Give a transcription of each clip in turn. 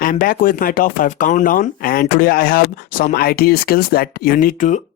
I'm back with my top 5 countdown, and today I have some IT skills that you need to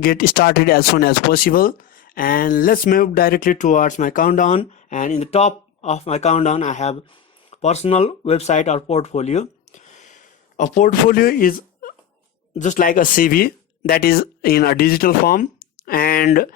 get started as soon as possible. And let's move directly towards my countdown. And in the top of my countdown, I have personal website or portfolio. A portfolio is just like a CV that is in a digital form, and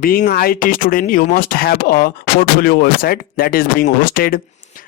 being an IT student, you must have a portfolio website that is being hosted.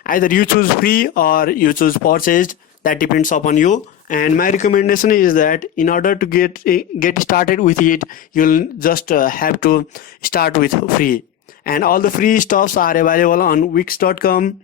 Either you choose free or you choose purchased, that depends upon you. And my recommendation is that in order to get started with it, you'll just have to start with free. And all the free stuffs are available on wix.com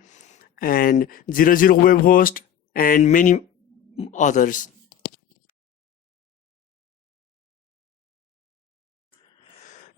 and 00 web host and many others.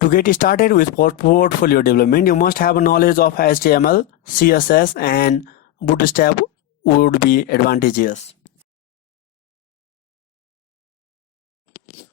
To get started with portfolio development, you must have a knowledge of HTML, CSS, and Bootstrap would be advantageous.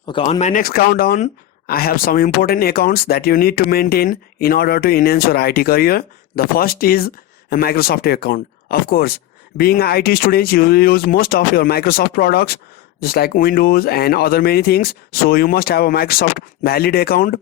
Okay, on my next countdown, I have some important accounts that you need to maintain in order to enhance your IT career. The first is a Microsoft account. Of course, being an IT student, you use most of your Microsoft products, just like Windows and other many things. So you must have a Microsoft valid account.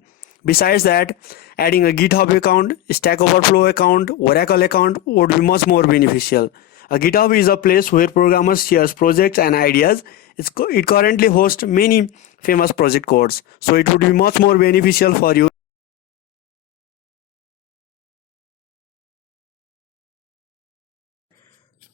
Besides that, adding a GitHub account, Stack Overflow account, Oracle account would be much more beneficial. A GitHub is a place where programmers share projects and ideas. It currently hosts many famous project codes, so it would be much more beneficial for you.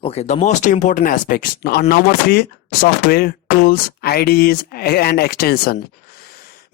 Okay, the most important aspects. On number 3, software, tools, IDEs, and extension.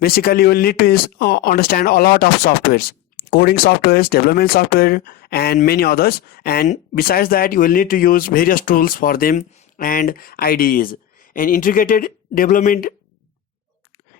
Basically, you will need to understand a lot of softwares, coding softwares, development software, and many others. And besides that, you will need to use various tools for them and IDEs. An integrated development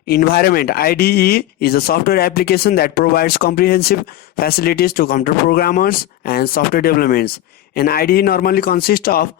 environment, IDE, is a software application that provides comprehensive facilities to computer programmers and software developments. An IDE normally consists of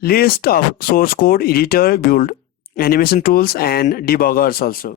list of source code, editor, build, animation tools, and debuggers also.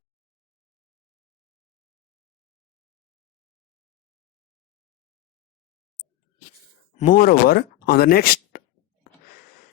Moreover, on the next,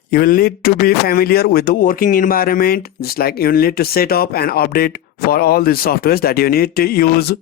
you will need to be familiar with the working environment, just like you will need to set up and update for all these softwares that you need to use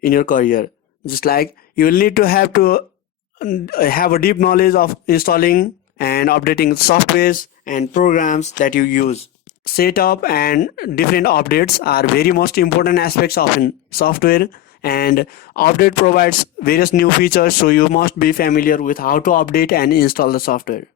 in your career. Just like you will need to have a deep knowledge of installing and updating softwares and programs that you use. Setup and different updates are very most important aspects of software, and update provides various new features, so you must be familiar with how to update and install the software.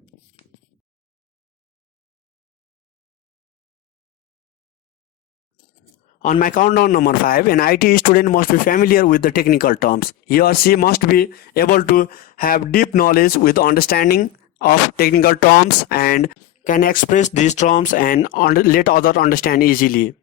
On my countdown number 5, an IT student must be familiar with the technical terms. He or she must be able to have deep knowledge with understanding of technical terms and can express these terms and let others understand easily.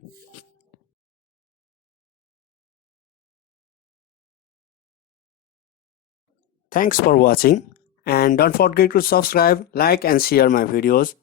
Thanks for watching, and don't forget to subscribe, like, and share my videos.